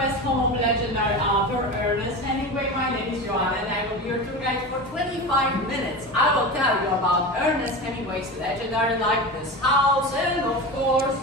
US home of legendary author Ernest Hemingway. My name is Joanna and I will be your tour guide for 25 minutes. I will tell you about Ernest Hemingway's legendary life, this house, and of course,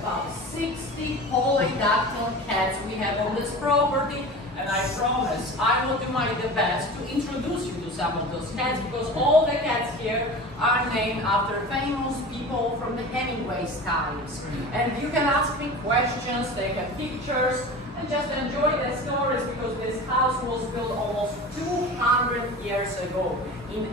about 60 polydactyl cats we have on this property. And I promise I will do my best to introduce you to some of those cats, because all the cats here are named after famous people from the Hemingway's times. And you can ask me questions, take pictures, and just enjoy the stories, because this house was built almost 200 years ago. In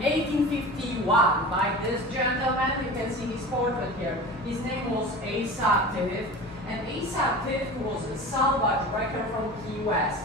1851 by this gentleman. You can see his portrait here. His name was Asa Tiff, and Asa Tiff was a salvage wrecker from Key West.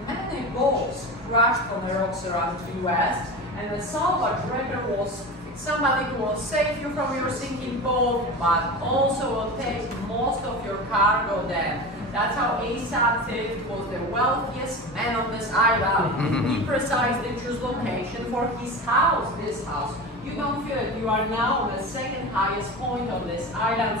Many boats crashed on the rocks around Key West, and the salvage wrecker was somebody who will save you from your sinking boat, but also will take most of your cargo then. That's how Asa Tiff was the wealthiest man on this island. He precisely chose location for his house, this house. You don't feel it, you are now on the second highest point on this island,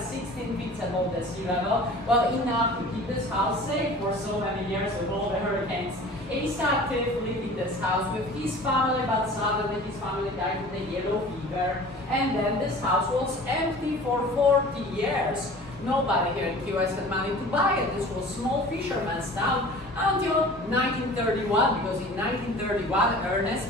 16 feet above the sea level. Well, enough to keep this house safe for so many years with all the hurricanes. Asa Tiff lived in this house with his family, but suddenly his family died of the yellow fever. And then this house was empty for 40 years. Nobody here in Key West had money to buy it. This was small fisherman's town until 1931, because in 1931 Ernest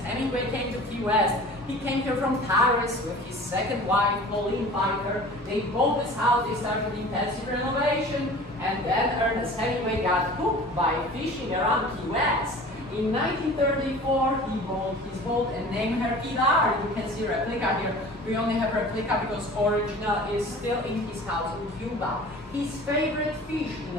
Hemingway came to Key West. He came here from Paris with his second wife, Pauline Piper. They bought this house, they started intensive renovation, and then Ernest Hemingway got hooked by fishing around Key West. In 1934, he bought his boat and named her Pilar. You can see replica here. We only have replica because original is still in his house in Cuba. His favorite fish in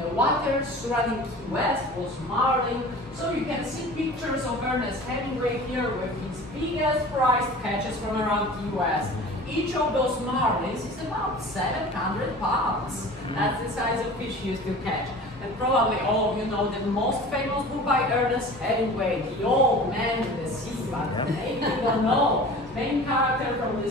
the water surrounding Key West was marlin. So you can see pictures of Ernest Hemingway here with his biggest prized catches from around Key West. Each of those marlins is about 700 pounds. That's the size of fish he used to catch. And probably all of you know the most famous book by Ernest Hemingway, The Old Man in the Sea, but maybe you don't know. Main character from the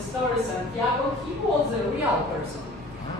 story, Santiago, he was a real person.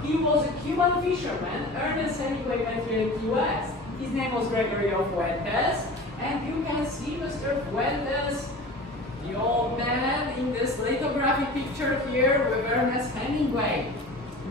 He was a Cuban fisherman. Ernest Hemingway went here in Key West. His name was Gregorio Fuentes, and you can see Mr. Fuentes, the old man, in this lithographic picture here with Ernest Hemingway.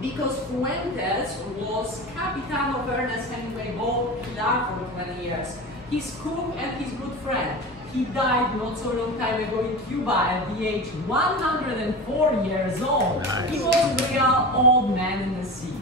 Because Fuentes was Capitan of Ernest Hemingway boat Pilar for 20 years. His cook and his good friend. He died not so long time ago in Cuba at the age 104 years old. Nice. He was a real old man in the sea.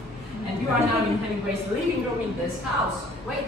And you are now in Hemingway's living room in this house. Wait.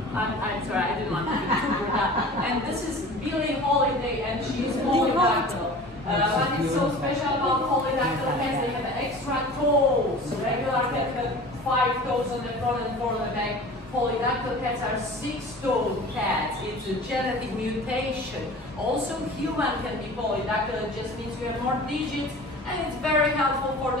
I'm sorry, I didn't want to be too brutal. And this is Billie Holiday, and she's polydactyl. What is so special about polydactyl cats? They have extra toes. Regular cats have 5 toes on the front and 4 on the back. Polydactyl cats are 6-toed cats. It's a genetic mutation. Also, human can be polydactyl. It just means you have more digits. And it's very helpful for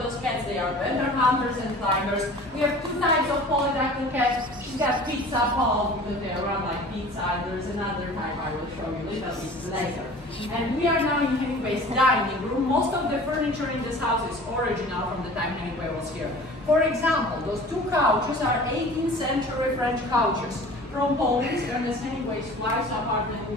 those cats. They are better hunters and climbers. We have 2 types of polydactyl cats. She's got pizza paws because they run like pizza. And there's another type I will show you a little bit later. And we are now in Hemingway's dining room. Most of the furniture in this house is original from the time Hemingway was here. For example, those 2 couches are 18th century French couches from Pauline, Ernest Hemingway's wife's apartment in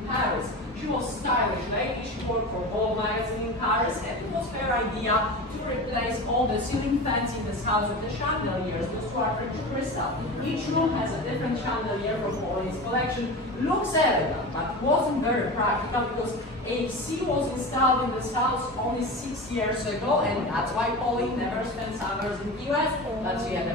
Paris. She was a stylish lady. She worked for Vogue magazine in Paris, and it was her idea to replace all the ceiling fans in this house with the chandeliers. Those 2 are French crystal. Each room has a different chandelier from Pauline's collection. Looks elegant, but wasn't very practical because AC was installed in this house only 6 years ago, and that's why Pauline never spent summers in the US, but she had a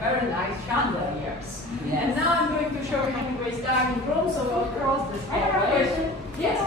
very nice chandeliers. And now I'm going to show you Hemingway's dining room, so we'll cross this hallway. Yes.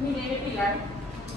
Pilar.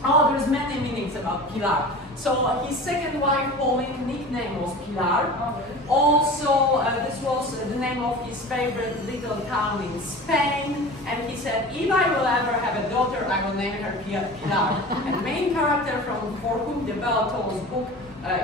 Oh, there's many meanings about Pilar. So his second wife, Pauline, nickname was Pilar. Also, this was the name of his favorite little town in Spain. And he said, if I will ever have a daughter, I will name her Pilar. And the main character for whom the Bell Tolls book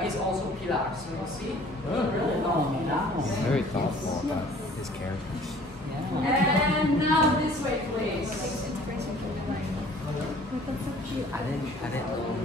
is also Pilar. So you see, really long Pilar. Very thoughtful about his characters. Yeah. And now this way, please. I didn't know.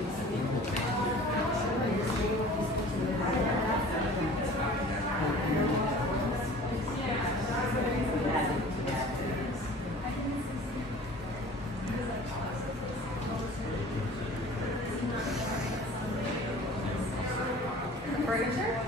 furniture?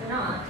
They're not.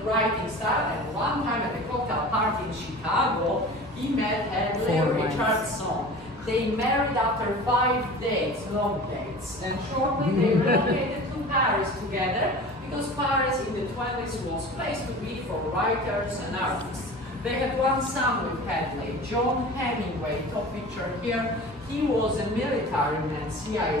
Writing style, and one time at a cocktail party in Chicago, he met Hedley Richardson. They married after 5 dates, long dates, and shortly they relocated to Paris together because Paris in the 20s was a place to be for writers and artists. They had one son with Hedley, John Hemingway, top picture here. He was a military man, CIA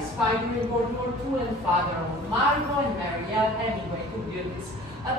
spy during World War II and father of Margot and Marielle Hemingway, two beauties.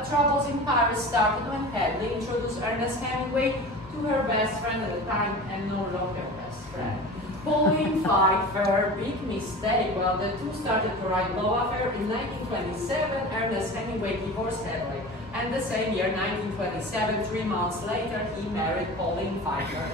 Troubles in Paris started when Hedley introduced Ernest Hemingway to her best friend at the time and no longer best friend. Pauline Pfeiffer, big mistake. Well, the two started to write love affair in 1927. Ernest Hemingway divorced Hedley, and the same year, 1927, 3 months later, he married Pauline Pfeiffer.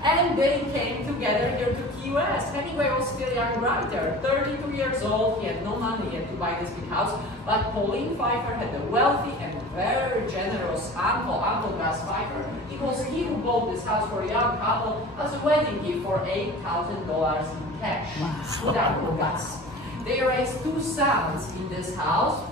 And they came together here to Key West. Hemingway was still a young writer, 32 years old. He had no money yet to buy this big house, but Pauline Pfeiffer had a wealthy and very generous uncle, Uncle Gus Pfeiffer. It was he who bought this house for a young couple as a wedding gift for $8,000 in cash. Good Uncle Gus. They raised 2 sons in this house,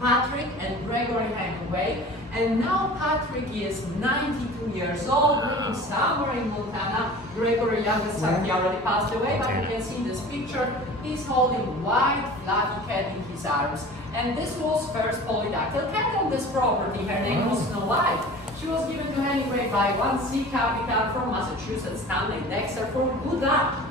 Patrick and Gregory Hemingway. And now Patrick is 92 years old, living somewhere in Montana. Gregory, youngest son, he already passed away, but you can see in this picture, he's holding white fluffy cat in his arms. And this was first polydactyl cat on this property. Her name was Snow White. She was given to Hemingway by one sea captain from Massachusetts, Stanley Dexter, for good luck,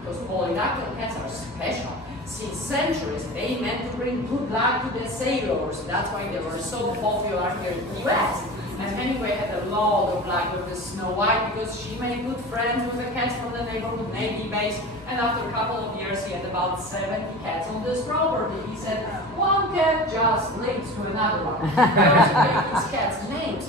because polydactyl cats are special. Since centuries, they meant to bring good luck to the sailors. That's why they were so popular here in the US. And Hemingway had a lot of luck with the Snow White because she made good friends with the cats from the neighborhood Navy base. And after a couple of years, he had about 70 cats on this property. He said, one cat just leads to another one. He also gave his cats names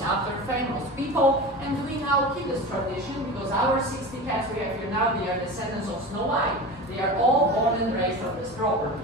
after famous people. And we now keep this tradition because our 60 cats we have here now, they are descendants of Snow White. They are all born and raised on this property.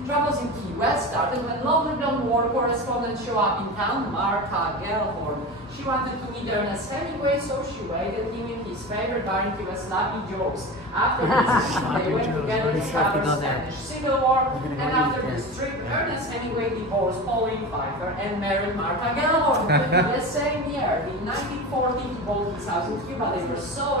Troubles in Key West started when London war correspondent showed up in town, Martha Gellhorn. She wanted to meet Ernest Hemingway, so she waited him in his favorite bar and he was sloppy jokes. After this, they went together to cover the Spanish Civil War, and after this trip, Ernest Hemingway divorced Pauline Pfeiffer and married Martha Gellhorn. The same year, in 1940, he bought his house in Cuba. They were so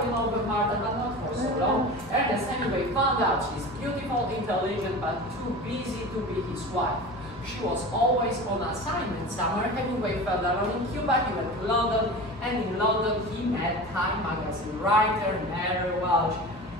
in love with Martha, but not for so long. Ernest Hemingway found out she's beautiful, intelligent, but too busy to be his wife. She was always on assignment somewhere. Hemingway fell down in Cuba, he went to London, and in London he met Time magazine writer Mary Welch.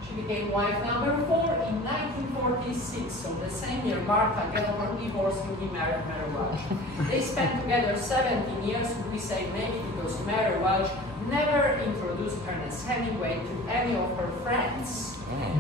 She became wife number 4 in 1946, so the same year Martha Gellhorn divorced him, he married Mary Welch. They spent together 17 years, we say maybe because Mary Welch never introduced Ernest Hemingway to any of her friends.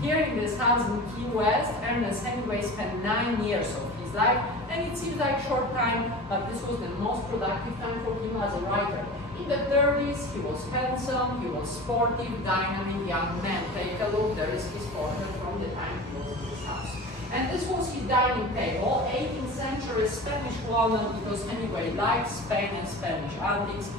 Here in this house in Key West, Ernest Hemingway spent 9 years of his life, and it seems like a short time, but this was the most productive time for him as a writer. In the 30s, he was handsome, he was sportive, dynamic young man. Take a look, there is his portrait from the time he was in this house. And this was his dining table, 18th century Spanish walnut, because Hemingway liked Spain and Spanish antiques.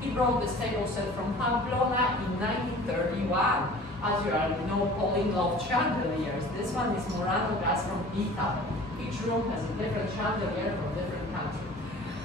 He brought this table set from Pamplona in 1931. As you already know, Pauline loved chandeliers. This one is Murano glass from Italy. Each room has a different chandelier from different country.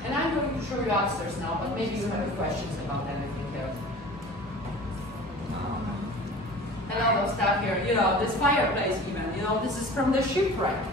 And I'm going to show you upstairs now, but maybe you have questions about anything else. stuff here. You know, this fireplace even, you know, this is from the shipwreck.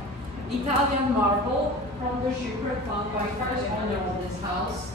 Italian marble from the shipwreck found by first owner of this house.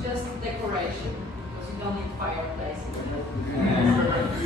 Just decoration, because you don't need fireplace.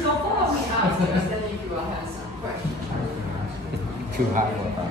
So follow me upstairs, then if you will have some questions. Too hot for that.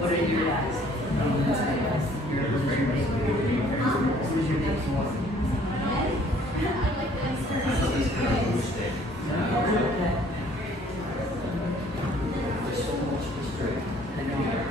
What are you guys?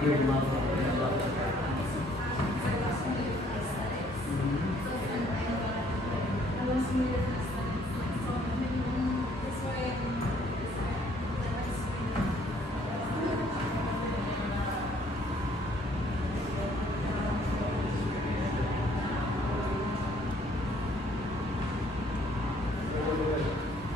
You would love it.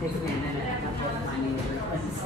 Takes me a minute. That's what I need to request.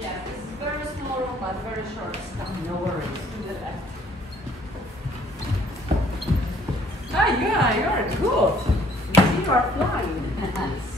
Yeah, this is very small room, but very short stuff. No worries. To the left. Ah, yeah, you're good. You are flying.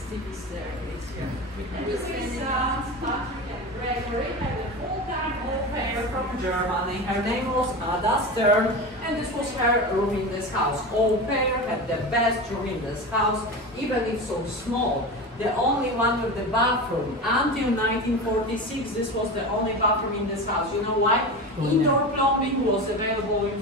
Sticky staircase here. And this is Patrick and Gregory, and a full-time au pair from Germany. Her name was Ada Stern, and this was her room in this house. Au pair had the best room in this house, even if so small. The only one with the bathroom. Until 1946, this was the only bathroom in this house. You know why? Indoor plumbing was available in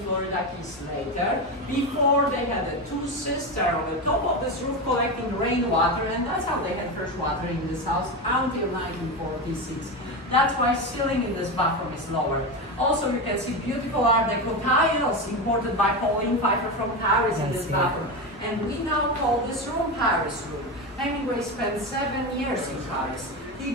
Florida Keys later. Before, they had a two-sister on the top of this roof collecting rainwater, and that's how they had fresh water in this house until 1946. That's why ceiling in this bathroom is lower. Also, you can see beautiful Art Deco tiles imported by Pauline Pfeiffer from Paris in this bathroom. And we now call this room Paris room. Hemingway spent 7 years in Paris. He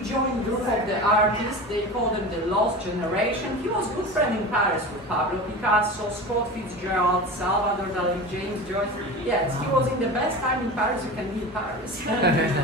joined group of the artists, they called them the Lost Generation. He was good friend in Paris with Pablo Picasso, Scott Fitzgerald, Salvador Dali, James Joyce. Yes, he was in the best time in Paris you can be in Paris.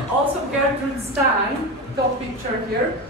Also Gertrude Stein, top picture here.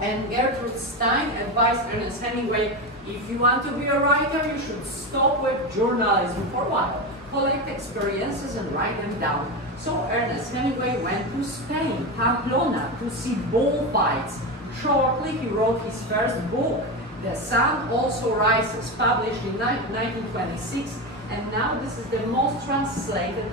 And Gertrude Stein advised Ernest Hemingway, if you want to be a writer, you should stop with journalism for a while. Collect experiences and write them down. So Ernest Hemingway went to Spain, Pamplona, to see bullfights. Shortly, he wrote his first book, The Sun Also Rises, published in 1926. And now this is the most translated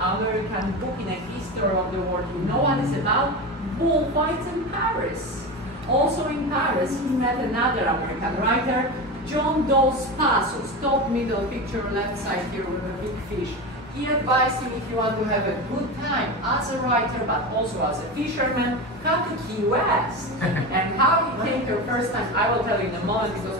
American book in the history of the world. You know what it's about? Bullfights in Paris. Also in Paris, he met another American writer, John Dos Passos, top middle picture left side here with a big fish. He advised him, if you want to have a good time as a writer, but also as a fisherman, come to Key West. And how he came here first time, I will tell you in a moment, because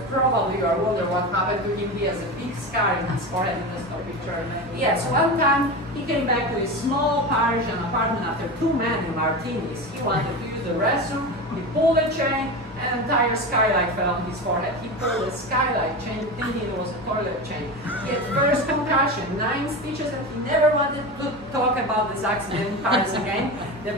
probably you are wondering what happened to him. He has a big scar in his forehead in this top picture. Yes, one time he came back to his small Parisian apartment after 2 menu martinis. He wanted to use the restroom, he pulled a chain, an entire skylight fell on his forehead. He pulled the skylight chain thinking it was a toilet chain. He had first concussion, 9 stitches, and he never wanted to talk about this accident in Paris again. The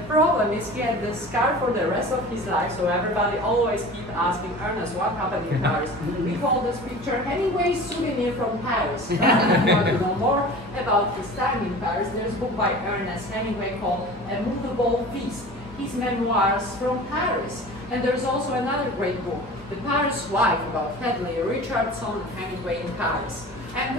problem is he had the scar for the rest of his life, so everybody always keep asking, Ernest, what happened in Paris? We call this picture Hemingway's Souvenir from Paris. If you want to know more about his time in Paris, there's a book by Ernest Hemingway called A Movable Feast, his memoirs from Paris. And there's also another great book, The Paris Wife, about Hedley Richardson Hemingway in Paris. And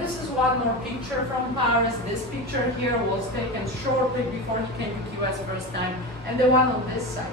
this is one more picture from Paris. This picture here was taken shortly before he came to Key West first time. And the one on this side,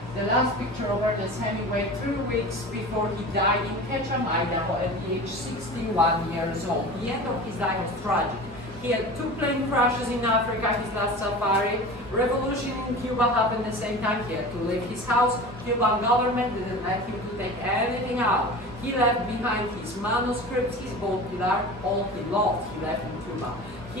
the last picture of Ernest Hemingway 3 weeks before he died in Ketchum, Idaho at the age 61 years old. The end of his life was tragic. He had 2 plane crashes in Africa, his last safari. Revolution in Cuba happened at the same time. He had to leave his house. Cuban government didn't let him to take anything out. He left behind his manuscripts, his boat pillar, all he loved. He left in Cuba. He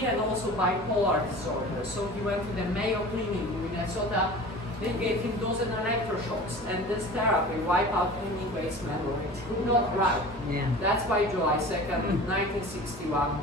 had also bipolar disorder, so he went to the Mayo Clinic in Minnesota. They gave him dozen electroshocks, and this therapy wiped out Hemingway's memory. He could not write. Yeah. That's why July 2nd, 1961,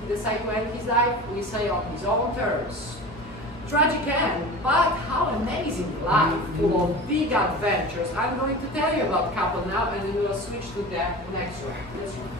he decided to end his life, we say, on his own terms. Tragic end, but how amazing life, full of big adventures. I'm going to tell you about a couple now, and then we'll switch to the next one. This one.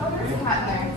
Oh, there's a cat there.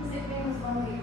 His nickname was Lonely.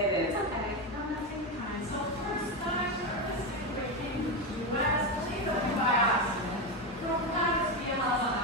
It's okay. I'm not taking time. So first time Earnest Hemingway came to the US, particularly by accident, from Paris via Havana.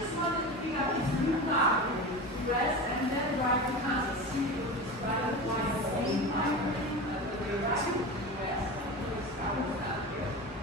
Just wanted to pick up his new car in the US and then drive to Kansas City with his brother while staying by the arrived in the US.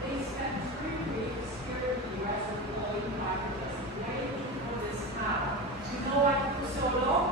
They spent 3 weeks here in the US and all practice, waiting for this car. You know why it took so long?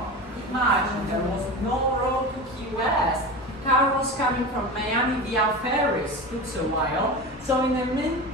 Imagine there was no road to Key West. Car was coming from Miami via ferries. Took a while. So in the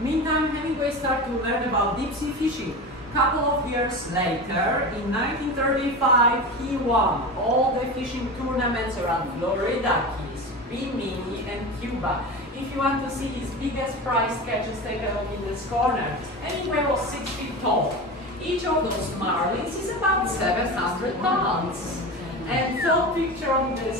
meantime, Hemingway started to learn about deep sea fishing. Couple of years later, in 1935, he won all the fishing tournaments around Florida Keys, Bimini, and Cuba. If you want to see his biggest prize catches, take a look in this corner. Hemingway was 6 feet tall. Each of those marlins is about 700 pounds. And so picture on this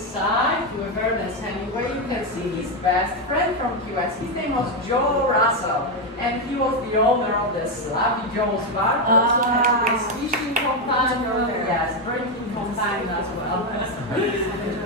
side with Earnest Hemingway, you can see his best friend from QS. His name was Joe Russell, and he was the owner of the Slappy Joe's bar, also Hemingway's fishing companion, yes, drinking companion as well.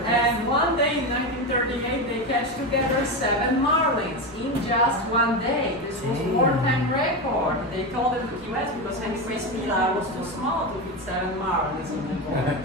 And one day in 1938, they catch together 7 marlins in just one day. This was wartime record. They called it the QS because Hemingway's Mila was too small to fit 7 marlins in the boat.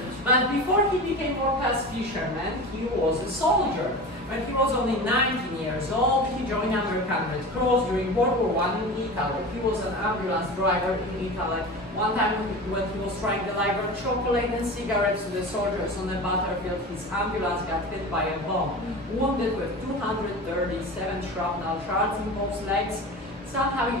But before he became world-class fisherman, he was a soldier. When he was only 19 years old, he joined American Red Cross during World War I in Italy. He was an ambulance driver in Italy. One time when he was trying to deliver chocolate and cigarettes to the soldiers on the battlefield, his ambulance got hit by a bomb. Wounded with 237 shrapnel shards in both legs, somehow he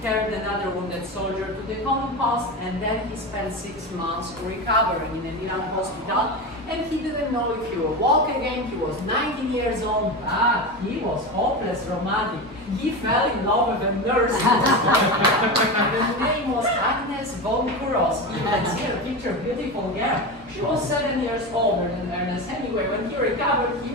carried another wounded soldier to the common post, and then he spent 6 months recovering in a Milan hospital. And he didn't know if he would walk again. He was 19 years old, but he was hopeless romantic. He fell in love with a nurse. Her name was Agnes von Kuros. You can see her picture, beautiful girl. She was 7 years older than Earnest Hemingway. When he recovered, he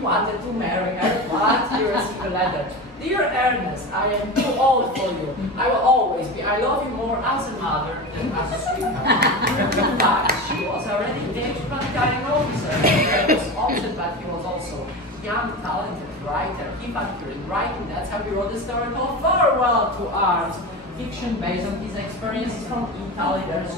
wanted to marry her, but he received a letter. Dear Ernest, I am too old for you. I will always be. I love you more as a mother than as a sweetheart. In fact, she was already engaged to a planetarian officer. He was option, but he was also young, talented writer. He factored in writing. That's how he wrote the story called Farewell to Arms. Fiction based on his experiences from Italy. There's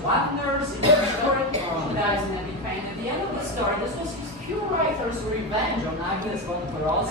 one nurse in the story. She dies in a big pain. At the end of the story, this was his pure writer's revenge on Agnes von Kuros.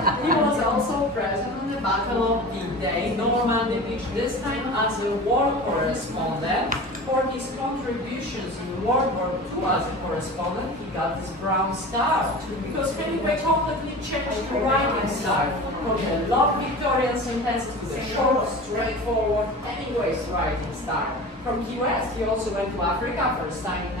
He was also present on the Battle of D-Day, Normandy Beach, this time as a war correspondent. For his contributions in World War II as a correspondent, he got this Brown Star, because Hemingway completely changed the writing style, from the long Victorian sentence to the short, straightforward Hemingway's writing style. From Key West, he also went to Africa, first time in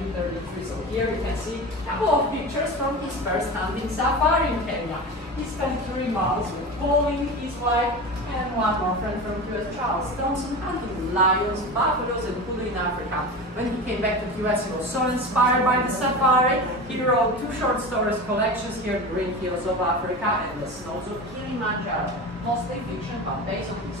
1933. So here you can see a couple of pictures from his first hunting safari in Kenya. He spent 3 months with Pauline, his wife, and one more friend from US, Charles Thompson, hunting lions, buffaloes, and poodle in Africa. When he came back to the US, he was so inspired by the safari, he wrote 2 short stories collections here, Green Hills of Africa and The Snows of Kilimanjaro. Mostly fiction, but based on his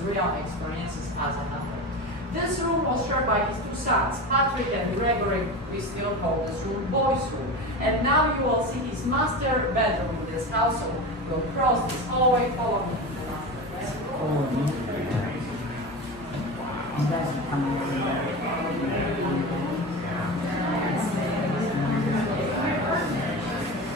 real experiences as a hunter. This room was shared by his 2 sons, Patrick and Gregory. We still call this room Boys' Room. And now you will see his master bedroom in this house, so we'll cross this hallway, follow me to the master bedroom. You guys are coming in.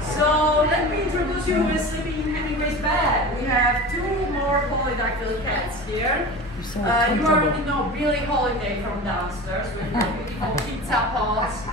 So let me introduce you with sleeping in Hemingway's bed. We have two more polydactyl cats here. You already know Billie Holiday from downstairs with the beautiful pizza paws.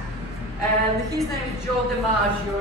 And his name is Joe DiMaggio.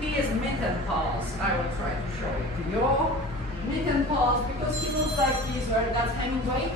He is Mitten Paws. I will try to show it to you. Mitten Paws because he looks like he's wearing, that's Hemingway.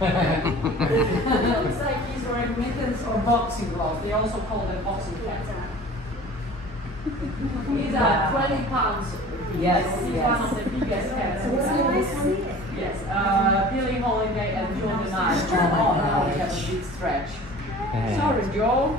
He looks like he's wearing mittens or boxing gloves. They also call them boxing cats. He's 20 pounds. Yes, He's yes. one of the biggest cats. Yes, Billie Holiday and Joe DiMaggio. Oh, now we have a big stretch. Sorry, Joe.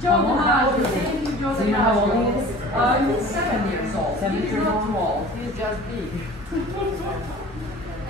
Joe DiMaggio. Thank you, Joe So you know how old he DiMaggio. is? He's 7 years old. 7 He's years not old? too old. He's just big.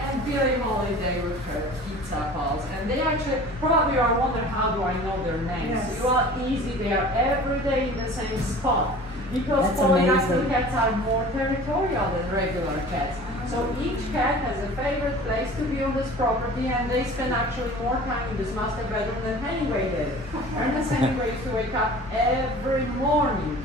And Billie Holiday with her pizza paws. And they actually, probably you are wondering how do I know their names. Yes. Well, easy, they are every day in the same spot. Because That's polydactyl amazing. cats are more territorial than regular cats. So each cat has a favorite place to be on this property and they spend actually more time in this master bedroom than Hemingway did. Ernest Hemingway used to wake up every morning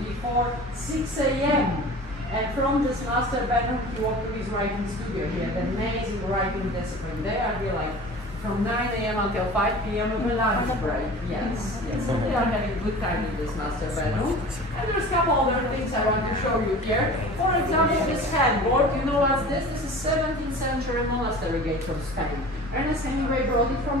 before 6 a.m. And from this master bedroom, he walked to his writing studio. He had amazing writing discipline. They are here like from 9 a.m. until 5 p.m. with a lunch break. Yes, yes. So they are having a good time in this master bedroom. And there's a couple other things I want to show you here. For example, this headboard. You know what's this? This is 17th century monastery gate from Spain. Ernest Hemingway brought it from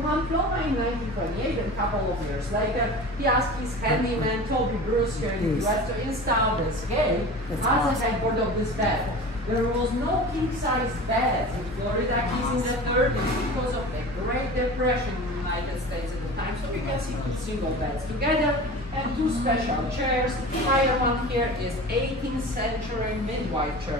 Pamplona in 1928, and a couple of years later, he asked his handyman, Toby Bruce, here in the US, to install this gate as a headboard of this bed. There was no king-size beds in Florida in the 30s because of the Great Depression in the United States at the time. So you can see two single beds together and two special chairs. The higher one here is 18th century midwife chair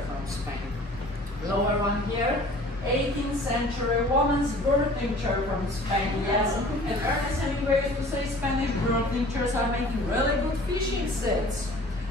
from Spain. Lower one here, 18th century woman's birthing chair from Spain, yes. And Ernest Hemingway used to say Spanish birthing chairs are making really good fishing sets.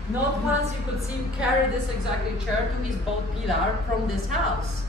Not once you could see him carry this exactly chair to his boat pillar from this house.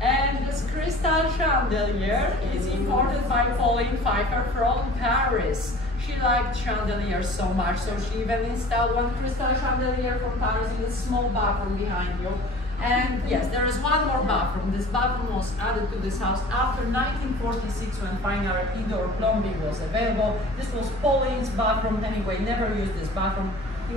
And this crystal chandelier is imported by Pauline Pfeiffer from Paris. She liked chandeliers so much, so she even installed one crystal chandelier from Paris in the small bathroom behind you. And yes, there is one more bathroom. This bathroom was added to this house after 1946 when final indoor plumbing was available. This was Pauline's bathroom. Hemingway never used this bathroom. He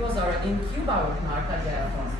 was already in Cuba with Martha Gellhorn.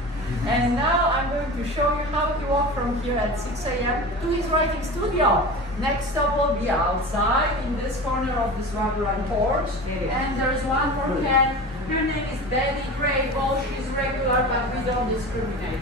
And now I'm going to show you how to walk from here at 6 a.m. to his writing studio. Next stop will be outside in this corner of this wraparound porch. And there's one more cat. Her name is Betty Gray. Well, she's regular, but we don't discriminate.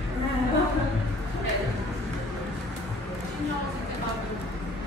She knows it's about the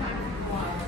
time to go out.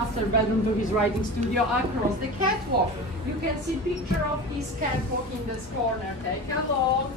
master bedroom to his writing studio across the catwalk. You can see picture of his catwalk in this corner. Take a look.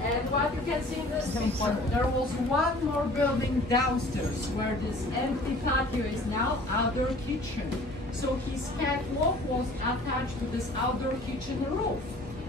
And what you can see in this picture, there was one more building downstairs where this empty patio is now outdoor kitchen. So his catwalk was attached to this outdoor kitchen roof.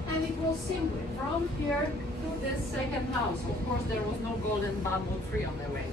And it was simply from here to this second house. Of course, there was no golden bamboo tree on the way.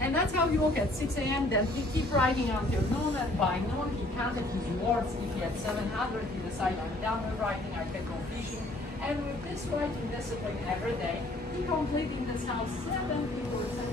And that's how he woke at 6 a.m. Then he keep writing until noon, and by noon he counted his words. If he had 700, he decided, I'm done with writing, I can go fishing. And with this writing discipline every day, he completed this house 70%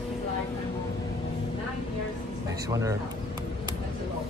his lifetime. 9 years. I just wonder. That's a lot.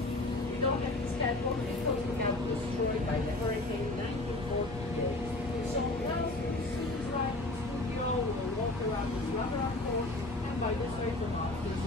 We don't have his catwalk because we got destroyed by the hurricane 1948. So now we see his writing studio, we will walk around this rubber court, and by this way from out this,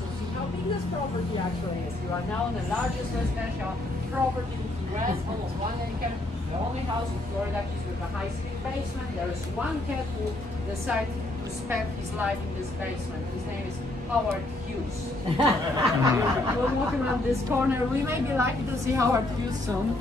so see how big this property actually is. You are now in the largest residential property in Key West, almost 1 acre. The only house in Florida is with a high-speed basement. There is one cat who decided to spend his life in this basement. His name is Howard Hughes. We'll walk around this corner. We may be lucky to see Howard Hughes soon.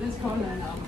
This corner now.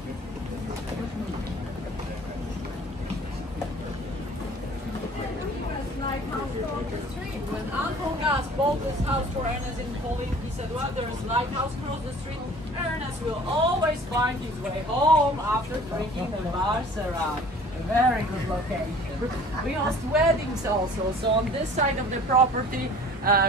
Lighthouse across the street. When Uncle Gus bought this house for Ernest in Pauline, he said, well, there's a lighthouse across the street. Ernest will always find his way home after drinking the bars around. A very good location. We host weddings also, so on this side of the property,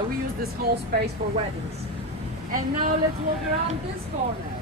we use this whole space for weddings. And now let's walk around this corner.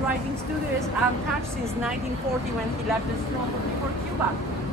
Writing studio is untouched since 1940 when he left this property for Cuba.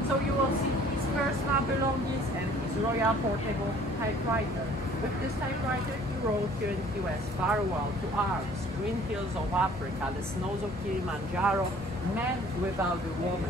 So you will see his personal belongings and his Royal Portable typewriter. With this typewriter he wrote here in the US, farewell to arms, green hills of Africa, the snows of Kilimanjaro, man without a woman,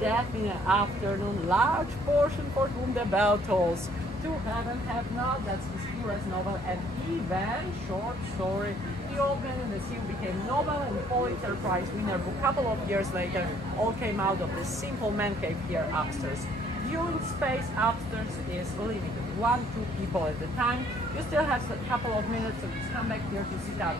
death in an afternoon, large portion for whom the bell tolls, to heaven have not, that's his US novel, and even short story, The Old Man in the Sea, became Nobel and Pulitzer Prize winner, but a couple of years later all came out of this simple man cave here upstairs. Viewing space upstairs is limited, 1-2 people at a time. You still have a couple of minutes, so just come back here to sit down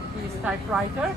to his typewriter.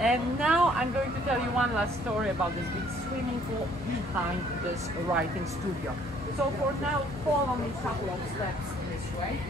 And now I'm going to tell you one last story about this big swimming pool behind this writing studio. So for now, follow me a couple of steps this way.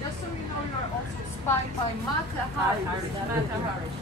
Just so you know, you are also spied by Mata Harris. Mata Harris.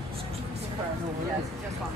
Yes, just one.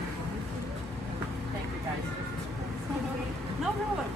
Thank you, guys. No problem.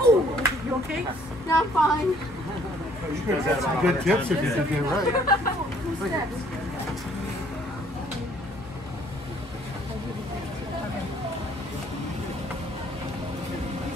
Oh, you okay? No, I'm fine. You guys have some good tips if you did it right.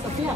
Sophia.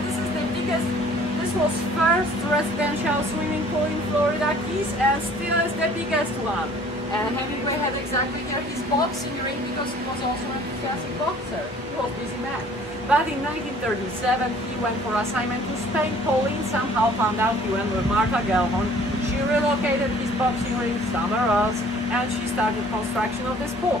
is and still is the biggest one. And Hemingway had exactly here his boxing ring because he was also an enthusiastic boxer. He was a busy man. But in 1937, he went for assignment to Spain. Pauline somehow found out he went with Martha Gellhorn. She relocated his boxing ring somewhere else, and she started construction of this pool.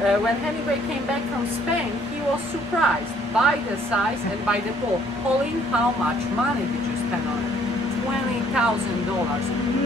When Hemingway came back from Spain, he was surprised by the size and by the pool. Pauline, how much money did you spend on it? $20,000.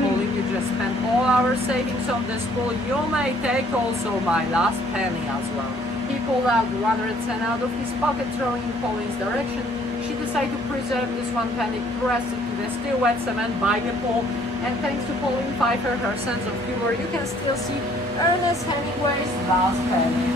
Pauline, you just spent all our savings on this pool. You may take also my last penny as well. He pulled out 100 cents out of his pocket, throwing in Pauline's direction. She decided to preserve this 1 penny, pressed it to the still wet cement by the pool, and thanks to Pauline Pfeiffer, her sense of humor, you can still see Ernest Hemingway's last penny.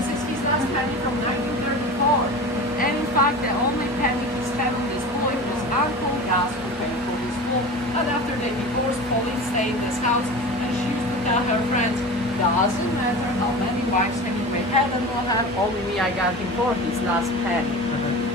This is his last penny from 1934. And in fact, the only penny he spent on this pool was Uncle Gus who paid for this pool. And after they divorced, Pauline stayed in this house, and she used to tell her friends, doesn't matter how many wives Hemingway had and will have, only me I got him for his last penny.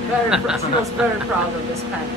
She was very proud of this penny.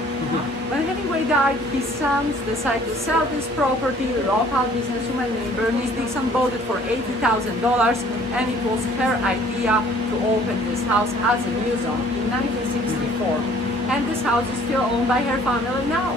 When Hemingway died, his sons decided to sell this property. A local businesswoman named Bernice Dixon bought it for $80,000, and it was her idea to open this house as a museum in 1964. And this house is still owned by her family now.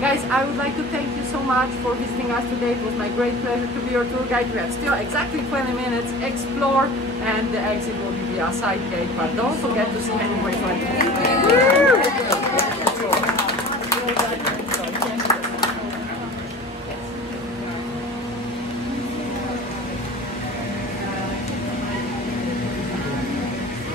Guys, I would like to thank you so much for visiting us today. It was my great pleasure to be your tour guide. We have still exactly 20 minutes. Explore, and the exit will be via side gate. But don't forget to see Hemingway 20.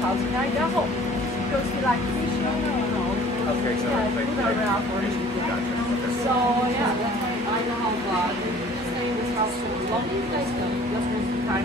Housing Idaho because he liked fishing. Okay, so yeah, like, food around for him. gotcha. So yeah, that's why Idaho stay in this house for a long place. Just most of the time.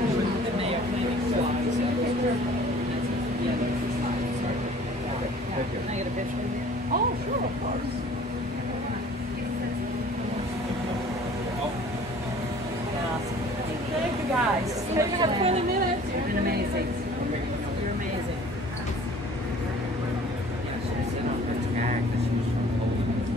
Can I get a picture of you? Oh, sure, of course. Thank you guys. Thank you. Have 20 minutes. You've been amazing. You're amazing.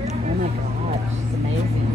Oh my God, she's amazing.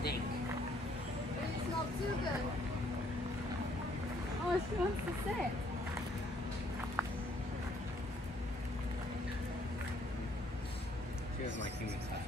It smells too good. Oh, she wants to sit. She doesn't like human touch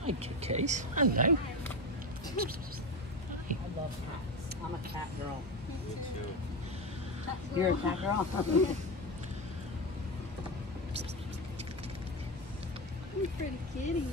Hi, Case. Hello. I love cats. I'm a cat girl. Me too. You're a cat girl? You pretty kitty.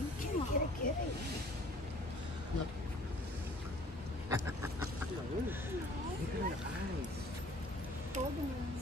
Kitty. Look.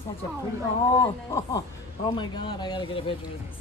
Such a pretty. Oh my God! I gotta get a picture of this.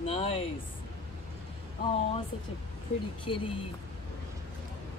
Nice. Oh, such a pretty kitty.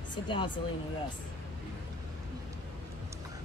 Sit down, Selena. Yes.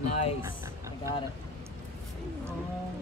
Nice. I got it. Oh.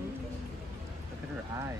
Look at her eyes.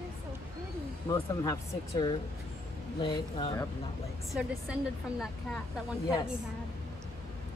They're so pretty. Most of them have 6 or legs. Yep. Not legs. They're descended from that cat, that one cat you Yes. had.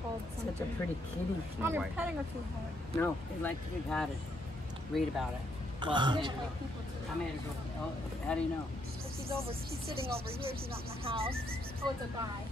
Called Such a something. pretty kitty. Mom, you're petting her too hard. No, they like to be patted. Read about it. Well, I made her go. I made her go. Oh, how do you know? But she's sitting over here, she's not in the house. Oh, it's a guy.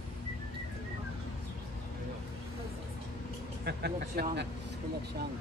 She looks young. She looks young.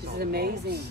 This is amazing.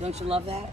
Don't you love that?